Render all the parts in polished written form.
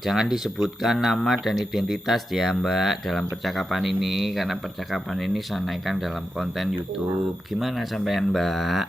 Jangan disebutkan nama dan identitas ya Mbak dalam percakapan ini, karena percakapan ini saya naikkan dalam konten YouTube. Gimana sampean Mbak?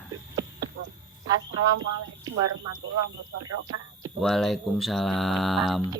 Assalamualaikum warahmatullahi wabarakatuh. Waalaikumsalam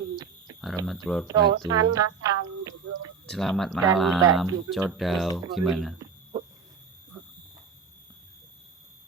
warahmatullahi wabarakatuh. Rosana Sandro Selamat dan Mbak malam, Juli. Codau. Gimana?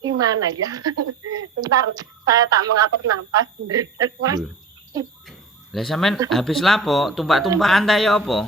Gimana ya? Bentar, saya tak mengatur nafas. Lah sampean habis lapo? Tumpak-tumpakan ta ya apa?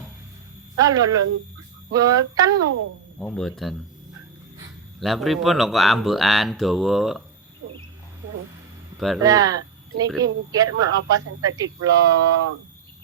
Lho, boten. Oh, mboten. Lah pripun lho kok ambekan dawa? Baru Lah, niki mikir mau apa sing tadi kula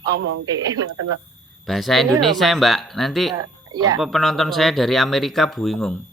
omongke ngoten lho. bahasa Ini Indonesia loh, Mas. Mbak. Nanti Ya. apa penonton saya dari Amerika bingung.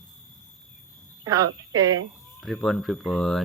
Oke. Pripun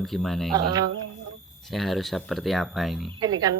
gimana ini? Saya harus seperti apa ini? Ini kan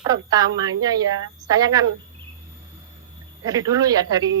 pertamanya ya, saya kan dari dulu ya, dari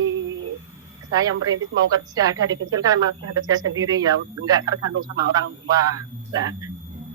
saya merintis mau kerja dari kecil kan memang sudah kerja sendiri ya, nggak tergantung sama orang tua. Nah,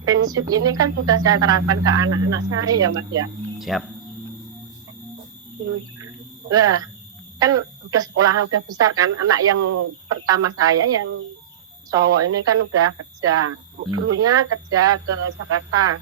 prinsip ini kan sudah saya terapkan ke anak-anak saya ya Mas ya. Siap. Nah, kan udah sekolah udah besar kan, anak yang pertama saya yang cowok ini kan udah kerja. Dulunya kerja ke Jakarta.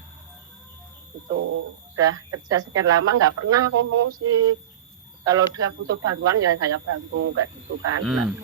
Itu udah kerja sekian lama nggak pernah aku musik. Kalau dia butuh bantuan ya saya bantu kayak gitu kan. Nah,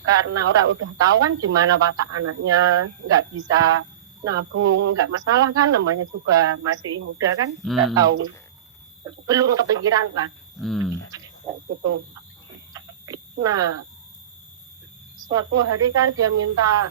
karena orang udah tahu kan gimana watak anaknya, nggak bisa nabung, nggak masalah kan, namanya juga masih muda kan, nggak tahu, belum kepikiran lah. Kayak gitu. Nah, suatu hari kan dia minta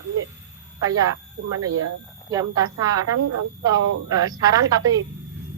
kayak gimana ya, dia minta saran atau saran tapi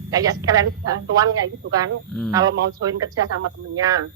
kayak sekalian bantuan kayak gitu kan, kalau mau join kerja sama temennya.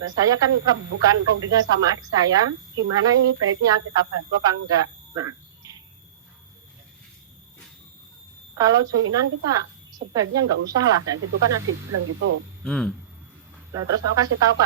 Nah, saya kan bukan rundingnya sama adik saya, gimana ini baiknya kita bantu apa enggak. Nah, kalau joinan kita sebaiknya nggak usah lah, kayak gitu kan adik bilang gitu. Nah, terus aku kasih tahu ke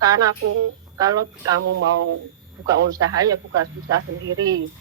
anakku, kalau kamu mau buka usaha ya buka usaha sendiri.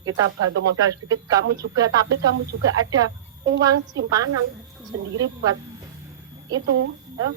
Kita bantu modal sedikit, kamu juga, tapi kamu juga ada uang simpanan sendiri buat itu, ya,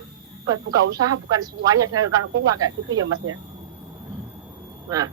buat buka usaha, bukan semuanya dari orang tua kayak gitu ya Mas ya. Nah,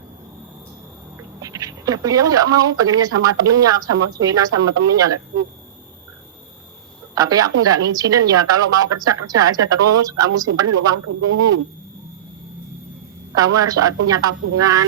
beliau nggak mau, pengennya sama temennya, sama Suina sama temennya kayak gitu. Tapi aku nggak ngizinin ya, kalau mau kerja aja terus, kamu simpen uang dulu. Kamu harus punya tabungan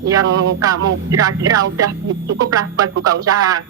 yang kamu kira-kira udah cukup lah buat buka usaha.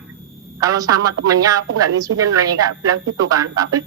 Kalau sama temennya aku nggak ngizinin lagi, Kak bilang gitu kan. Tapi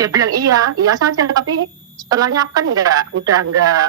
dia bilang iya saja. Tapi setelahnya kan udah nggak,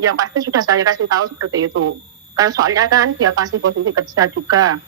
yang pasti sudah saya kasih tahu seperti itu. Kan soalnya kan dia pasti posisi kerja juga.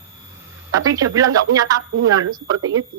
Tapi dia bilang nggak punya tabungan seperti itu.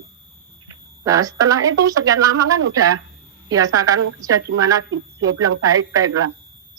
Nah, setelah itu sekian lama kan udah biasa kan kerja gimana, dia bilang baik-baik lah.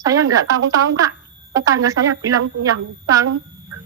Saya nggak tahu-tahu Kak, tetangga saya bilang punya hutang,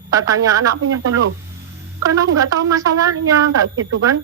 katanya anak punya dulu. Karena nggak tahu masalahnya, kayak gitu kan.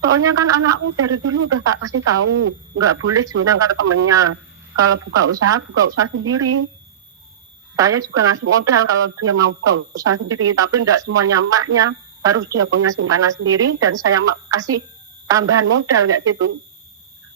Soalnya kan anakku dari dulu udah tak kasih tahu, nggak boleh join ke temennya. Kalau buka usaha sendiri. Saya juga ngasih modal kalau dia mau buka usaha sendiri, tapi nggak semuanya emaknya. Harus dia punya simpanan sendiri dan saya kasih tambahan modal kayak gitu.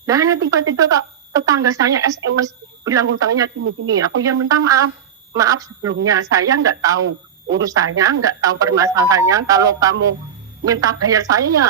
Nah, ini tiba-tiba Kak, tetangga saya SMS bilang hutangnya gini-gini. Aku ya minta maaf sebelumnya. Saya nggak tahu urusannya, nggak tahu permasalahannya. Kalau kamu minta bayar saya ya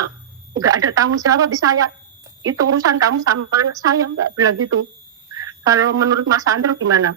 nggak ada tanggung jawab di saya. Itu urusan kamu sama anak saya, nggak bilang gitu. Kalau menurut Mas Andro gimana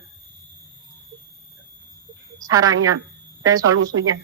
sarannya dan solusinya?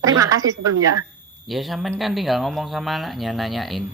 Terima kasih sebelumnya. Ya sampean kan tinggal ngomong sama anaknya, nanyain.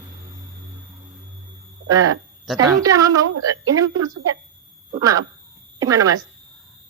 Saya udah ngomong, ini maksudnya, maaf, gimana Mas?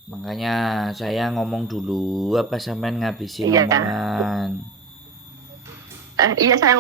Makanya saya ngomong dulu, apa sampean ngabisin omongan? Iya saya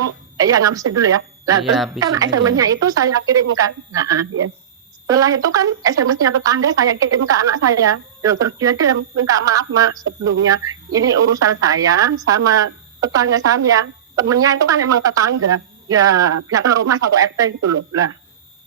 ngabisin dulu ya. Nah, terus kan SMS-nya itu saya kirimkan. Nah, ya. Setelah itu kan SMS-nya tetangga saya kirim ke anak saya. Terus dia minta maaf Mak sebelumnya. Ini urusan saya sama tetangga saya. Temennya itu kan emang tetangga. Ya belakang rumah satu RT gitu loh. Nah,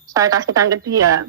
saya kasihkan ke dia.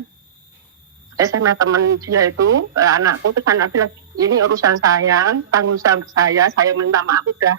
SMS temen dia itu, anakku, terus anak bilang, ini urusan saya, tanggung jawab saya minta maaf udah.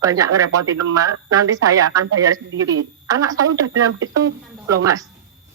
banyak ngerepotin emak, nanti saya akan bayar sendiri. Anak saya udah bilang begitu loh Mas.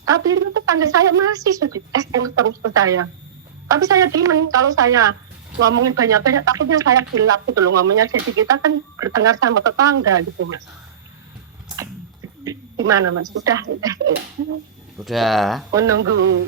Tapi itu tetangga saya masih sudah SM terus ke saya. Tapi saya diemin, kalau saya ngomongin banyak-banyak takutnya saya gelap gitu loh ngomongnya. Jadi kita kan bertengkar sama tetangga gitu Mas. Gimana Mas? Sudah. Udah. Menunggu.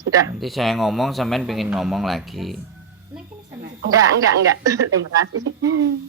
Sudah. Nanti saya ngomong sampean pengen ngomong lagi. Enggak. Terima kasih.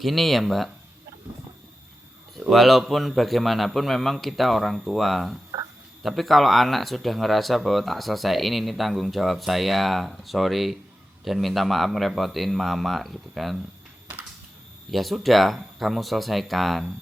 Gini ya Mbak, walaupun bagaimanapun memang kita orang tua, tapi kalau anak sudah ngerasa bahwa tak selesaiin ini tanggung jawab saya, sorry dan minta maaf ngerepotin mama gitu kan, ya sudah kamu selesaikan,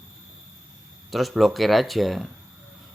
terus blokir aja.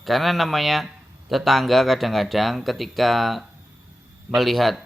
Karena namanya tetangga kadang-kadang ketika melihat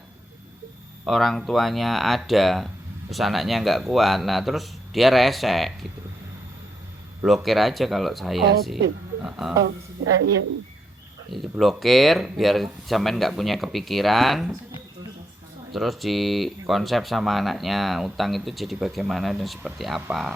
orang tuanya ada terus anaknya nggak kuat, nah terus dia rese gitu. Blokir aja kalau saya sih. Iya. Itu blokir biar sampean nggak punya kepikiran. Terus di konsep sama anaknya utang itu jadi bagaimana dan seperti apa.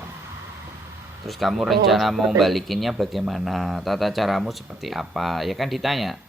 Terus kamu rencana mau balikinnya bagaimana, tata caramu seperti apa, ya kan ditanya.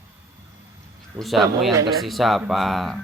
Usahamu yang tersisa apa,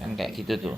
kan kayak gitu tuh.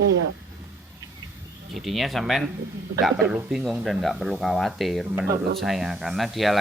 Iya. Jadinya sampean nggak perlu bingung dan nggak perlu khawatir menurut saya, karena dia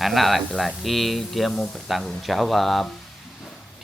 anak laki-laki, dia mau bertanggung jawab,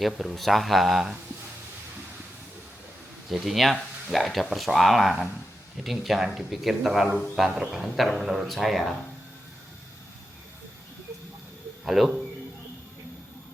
dia berusaha, jadinya nggak ada persoalan. Jadi jangan dipikir terlalu banter-banter menurut saya. Halo?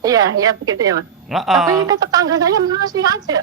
Iya begitu ya Mas. Tapi itu tetangga saya masih aja.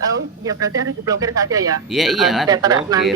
Ya berarti harus diblokir saja ya. Iya, diblokir.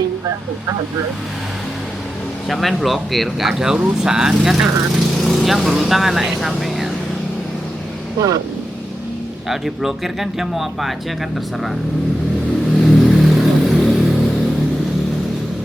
Sampean blokir, nggak ada urusan kan. Yang berutang anaknya sampean. Kalau diblokir kan dia mau apa aja kan terserah.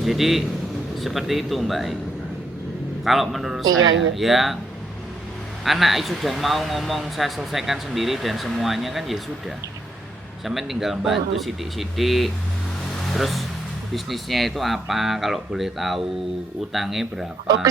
Jadi seperti itu Mbak. Kalau menurut saya ya anak sudah mau ngomong saya selesaikan sendiri dan semuanya kan ya sudah. Sampai tinggal bantu sidik-sidik. Terus bisnisnya itu apa kalau boleh tahu, utangnya berapa.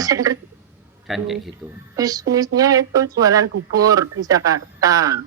Dan kayak gitu. Bisnisnya itu jualan bubur di Jakarta.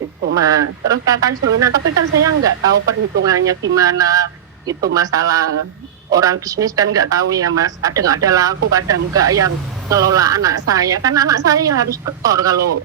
Itu Mas. Terus katakan Joina, tapi kan saya nggak tahu perhitungannya gimana. Itu masalah orang bisnis kan nggak tahu ya Mas, kadang ada laku kadang enggak yang ngelola anak saya, kan anak saya yang harus ketor kalau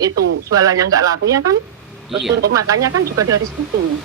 itu jualannya nggak laku ya kan. Terus untuk makannya kan juga dari situ.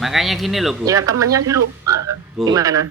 Makanya gini loh Bu, ya temennya di rumah. Bu, gimana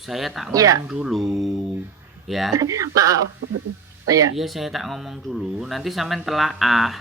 saya tak ngomong dulu ya. Maaf iya saya tak ngomong dulu, nanti sampean telaah,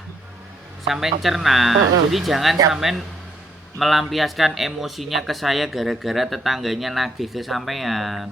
sampean cerna. Jadi jangan sampean melampiaskan emosinya ke saya gara-gara tetangganya nagih ke sampean.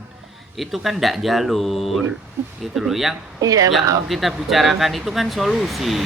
Itu kan ndak jalur gitu loh. Yang mau kita bicarakan itu kan solusi.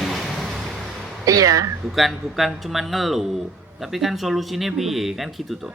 Iya. Bukan cuman ngeluh, tapi kan solusinya piye kan gitu tuh.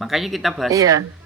Makanya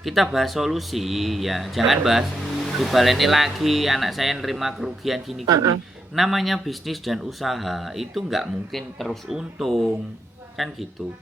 kita bahas solusi ya. Jangan bahas dibaleni lagi anak saya nerima kerugian gini-gini. Namanya bisnis dan usaha itu nggak mungkin terus untung kan gitu.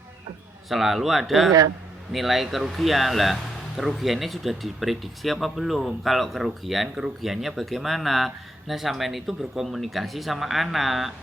Selalu ada nilai kerugian lah. Kerugiannya sudah diprediksi apa belum? Kalau kerugiannya bagaimana? Nah sampean itu berkomunikasi sama anak,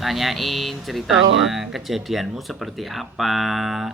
tanyain ceritanya, kejadianmu seperti apa,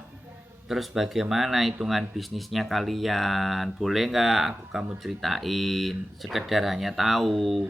terus bagaimana hitungan bisnisnya kalian, boleh nggak kamu ceritain, sekedar hanya tahu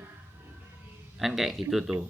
kan kayak gitu tuh.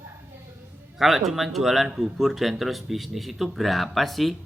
Kalau cuma jualan bubur dan terus bisnis itu berapa sih?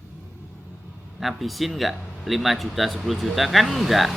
Ngabisin nggak 5 juta, 10 juta kan enggak,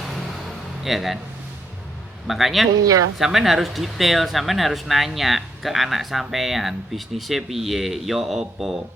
ya kan? Makanya sampean harus detail, sampean harus nanya ke anak sampean, bisnisnya piye, yo opo,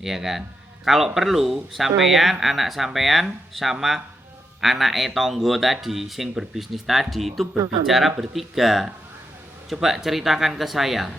ya kan? Kalau perlu sampean, anak sampean sama anak tonggo tadi, sing berbisnis tadi itu berbicara bertiga. Coba ceritakan ke saya.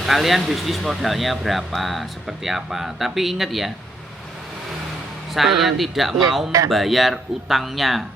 Kalian bisnis modalnya berapa, seperti apa. Tapi ingat ya, saya tidak mau membayar utangnya,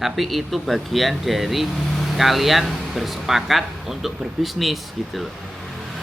tapi itu bagian dari kalian bersepakat untuk berbisnis gitu loh.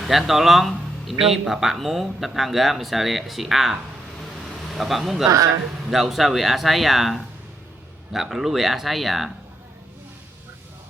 Dan tolong ini bapakmu tetangga misalnya si A Bapakmu nggak usah WA saya, nggak perlu WA saya.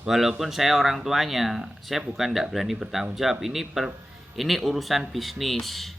Walaupun saya orang tuanya, saya bukan tidak berani bertanggung jawab. Ini urusan bisnis,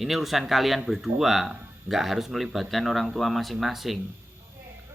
ini urusan kalian berdua, nggak harus melibatkan orang tua masing-masing.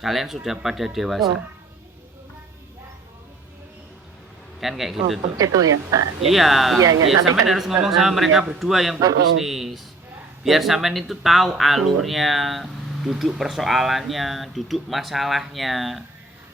Kalian sudah pada dewasa, kan kayak gitu tuh. Gitu ya. Iya, Iya, sampean kan, harus ngomong sama mereka berdua yang berbisnis. Biar sampean itu tahu alurnya, duduk persoalannya, duduk masalahnya.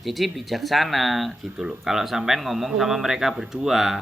Jadi bijaksana gitu loh. Kalau sampean ngomong sama mereka berdua.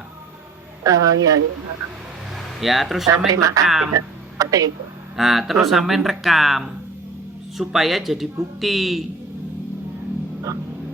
Iya. Ya, terus sampean Terima rekam. kasih. Seperti itu. Nah, terus sampean rekam supaya jadi bukti.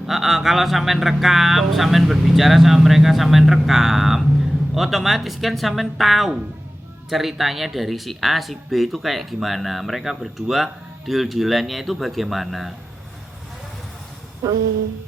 Kalau sampean rekam, sampean berbicara sama mereka, sampean rekam, otomatis kan sampean tahu ceritanya dari si A, si B itu kayak gimana. Mereka berdua deal-dealannya itu bagaimana.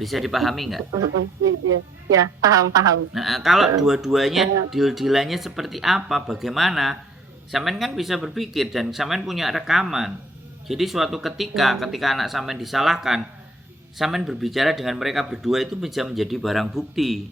Bisa dipahami nggak? Ya, paham. Nah, kalau dua-duanya deal-dealannya seperti apa, bagaimana, sampean kan bisa berpikir dan sampean punya rekaman. Jadi suatu ketika anak sampean disalahkan, sampean berbicara dengan mereka berdua itu bisa menjadi barang bukti.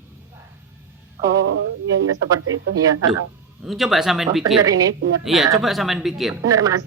Oh, iya seperti itu ya. Loh, coba sampean pikir. Benar ini, benar. Iya, coba sampean pikir. Benar, Mas.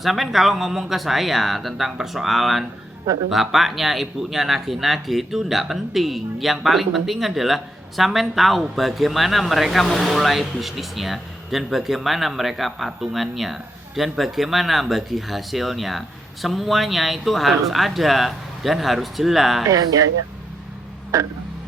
Sampean kalau ngomong ke saya tentang persoalan bapaknya, ibunya nagih-nagih itu enggak penting. Yang paling penting adalah sampean tahu bagaimana mereka memulai bisnisnya dan bagaimana mereka patungannya dan bagaimana bagi hasilnya. Semuanya itu harus ada dan harus jelas. Iya.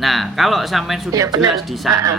Nah, kalau sampean sudah Iya, benar. jelas di sana,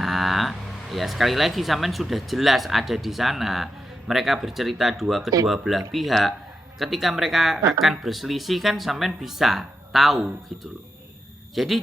ya sekali lagi sampean sudah jelas ada di sana. Mereka bercerita kedua belah pihak. Ketika mereka akan berselisih kan sampean bisa tahu gitu loh. Jadi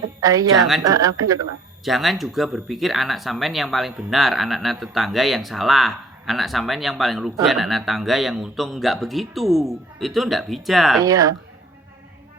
jangan juga berpikir anak sampean yang paling benar, anak tetangga yang salah, anak sampean yang paling rugi, anak tetangga yang untung. Enggak begitu. Itu enggak bijak. Iya.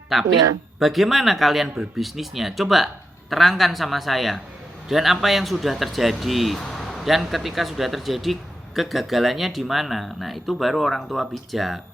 Tapi bagaimana kalian berbisnisnya? Coba terangkan sama saya. Dan apa yang sudah terjadi? Dan ketika sudah terjadi, kegagalannya di mana? Nah, itu baru orang tua bijak.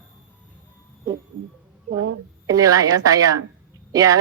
Inilah yang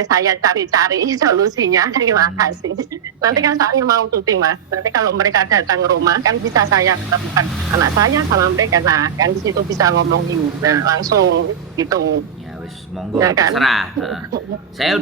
saya cari-cari solusinya. Terima kasih. Nanti kan saya mau cuti, Mas. Nanti kalau mereka datang ke rumah kan bisa saya ketemukan anak saya sama mereka. Nah, kan di situ bisa ngomongin langsung gitu. Ya wis, monggo Ya kan? terserah. Saya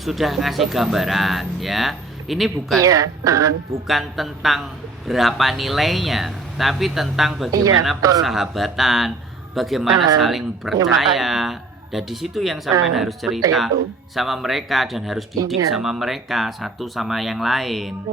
sudah ngasih gambaran ya. Ini bukan tentang berapa nilainya, tapi tentang bagaimana persahabatan, bagaimana saling percaya. Dan di situ yang sampean harus cerita sama mereka dan harus didik sama mereka satu sama yang lain.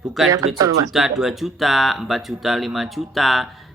Bukan duit 1 juta, 2 juta, 4 juta, 5 juta.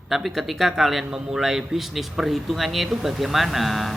Tapi ketika kalian memulai bisnis, perhitungannya itu bagaimana?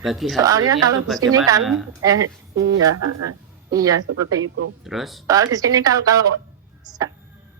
Bagi hasilnya kalau itu di sini kan bagaimana? iya seperti itu. Terus? Soal di sini kalau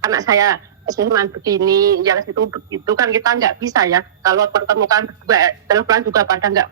anak saya cuma begini, yang situ begitu kan kita nggak bisa ya. Kalau pertemukan berdua, telepon juga pada nggak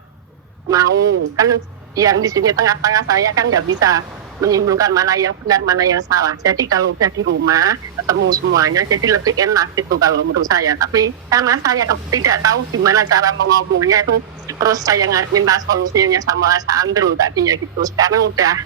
mau. Kan yang di sini tengah-tengah saya kan nggak bisa menyimpulkan mana yang benar, mana yang salah. Jadi kalau udah di rumah ketemu semuanya, jadi lebih enak gitu kalau menurut saya. Tapi karena saya tidak tahu gimana cara mengomongnya itu, terus saya minta solusinya sama Sandro tadinya gitu. Sekarang udah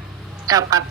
dapat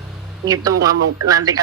gitu ngomong, nanti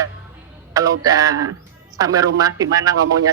kalau udah sampai rumah gimana ngomongnya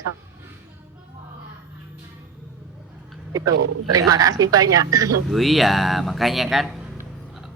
itu. Terima kasih banyak. Oh iya, makanya kan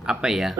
apa ya?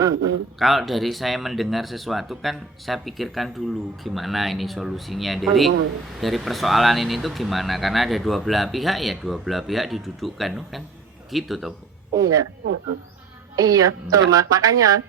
Kalau dari saya mendengar sesuatu kan saya pikirkan dulu gimana ini solusinya dari persoalan ini tuh gimana, karena ada dua belah pihak ya, dua belah pihak didudukkan kan gitu toh Bu. Iya betul Mas, makanya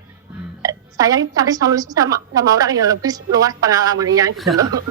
saya cari solusi sama orang yang lebih luas pengalamannya gitu loh.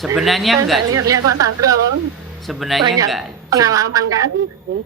Sebenarnya enggak. Lihat Mas Sandro. Sebenarnya enggak. Pengalaman kan?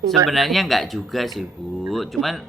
Sebenarnya enggak juga sih Bu. Cuman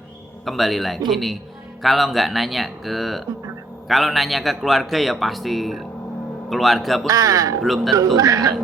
kembali lagi nih, kalau nanya ke keluarga ya pasti keluarga pun belum tentu kan.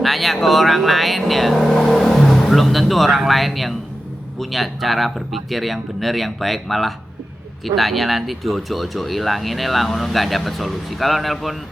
Nanya ke orang lain ya belum tentu orang lain yang punya cara berpikir yang benar, yang baik, malah kitanya nanti diojo-ojo hilang ini lah, nggak dapat solusi. Kalau nelpon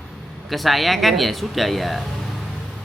ke saya kan ya sudah ya,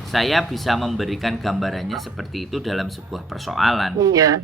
saya bisa memberikan gambarannya seperti itu dalam sebuah persoalan. Iya.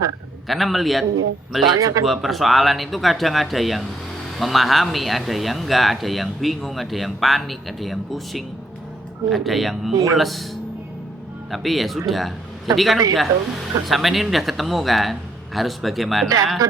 Karena melihat Soalnya sebuah kan, persoalan itu kadang ada yang memahami, ada yang enggak, ada yang bingung, ada yang panik, ada yang pusing, ada yang mules. Tapi ya sudah. Jadi kan seperti udah itu. sampai ini udah ketemu kan, harus bagaimana,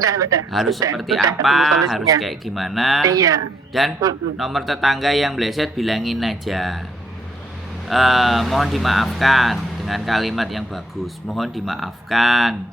harus seperti udah apa, ketemu harus solusinya. kayak gimana. Iya. Dan nomor tetangga yang bleset bilangin aja, mohon dimaafkan dengan kalimat yang bagus, mohon dimaafkan.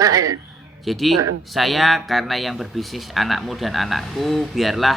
Jadi saya karena yang berbisnis anakmu dan anakku, biarlah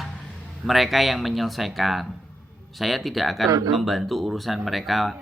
mereka yang menyelesaikan. Saya tidak akan membantu urusan mereka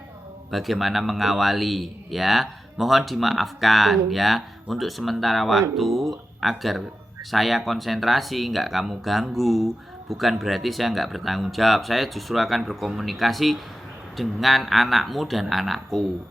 bagaimana mengawali, ya. Mohon dimaafkan ya untuk sementara waktu agar saya konsentrasi, nggak kamu ganggu. Bukan berarti saya nggak bertanggung jawab. Saya justru akan berkomunikasi dengan anakmu dan anakku.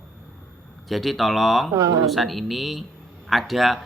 Jadi tolong urusan ini ada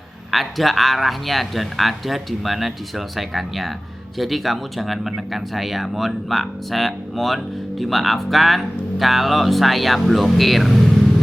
arahnya dan ada di mana diselesaikannya. Jadi kamu jangan menekan saya. Mohon dimaafkan kalau saya blokir.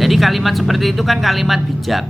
Jadi kalimat seperti itu kan kalimat bijak.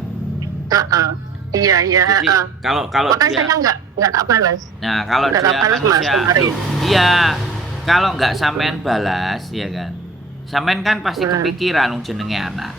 Iya. Jadi kalau makanya dia, saya nggak tak balas. nah kalau nggak dia balas, Mas, manusia, kemarin. iya, kalau nggak sampean balas, ya kan, sampean kan pasti kepikiran jenenge anak,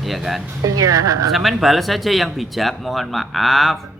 ya kan. Iya. Sampean balas saja yang bijak, mohon maaf,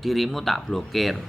dirimu tak blokir.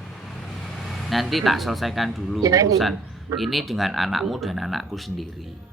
Nanti tak selesaikan dulu urusan ini dengan anakmu dan anakku sendiri.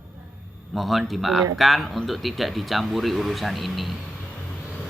Mohon dimaafkan untuk tidak dicampuri urusan ini.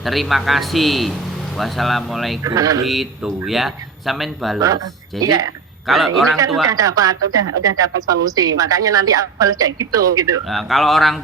Terima kasih. Wassalamualaikum gitu ya. Sampean balas. Jadi kalau ini orang kan tua udah dapat solusi. Makanya nanti aku balas kayak gitu. Nah, kalau orang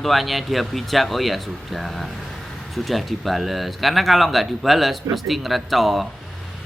tuanya dia bijak, oh ya sudah dibales. Karena kalau nggak dibales mesti ngerecok,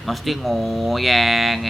mesti ngoyeng,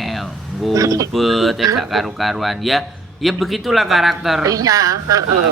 ngubet, gak karu-karuan ya. Ya begitulah karakter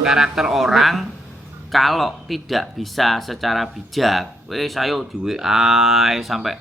karakter orang kalau tidak bisa secara bijak. Saya di WA sampai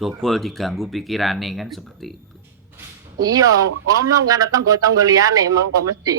double diganggu pikirannya kan seperti itu. Iya, ngomong nggak ada tonggo-tonggo liane emang kok mesti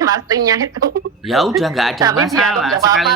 pastinya itu. Ya udah nggak ada Tapi masalah. Sekali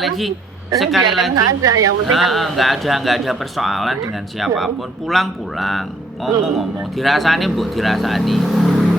lagi nggak ada persoalan dengan siapapun. Pulang ngomong dirasani mbok dirasani.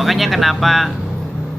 Makanya kenapa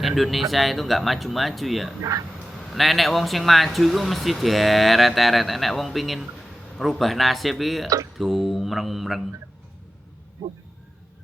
Indonesia itu nggak maju-maju ya. Nenek wong sing maju itu mesti deret-eret. Nenek wong pingin merubah nasib iki dumreng-mreng.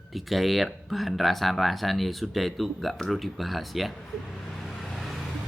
Digair bahan rasan-rasan ya sudah, itu nggak perlu dibahas ya.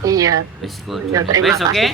Iya. Wis oke.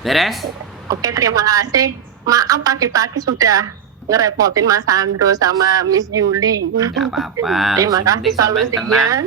Beres? Oke, terima kasih. Maaf pagi-pagi sudah ngerepotin Mas Andro sama Miss Yuli. Nggak apa-apa. Terima kasih solusinya.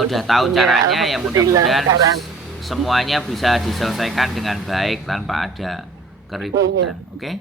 Udah tahu caranya ya, mudah-mudahan Alhamdulillah. semuanya bisa diselesaikan dengan baik tanpa ada keributan. Oke?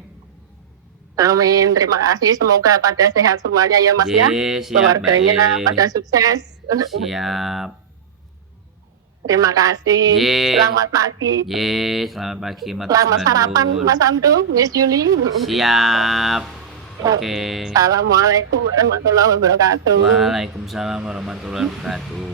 Amin. Terima kasih. Semoga pada sehat semuanya ya Mas ya. Siap, Keluarganya baik. pada sukses. Siap. Terima kasih. Selamat pagi. Selamat pagi. Selamat sarapan Mas Andro, Miss Yuli. Siap. Oke. Assalamualaikum warahmatullahi wabarakatuh. Waalaikumsalam warahmatullahi wabarakatuh.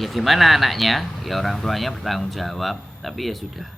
Ya gimana anaknya? Ya orang tuanya bertanggung jawab. Tapi ya sudah.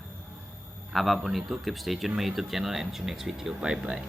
Apapun itu, keep stay tune my YouTube channel and see you next video. Bye bye.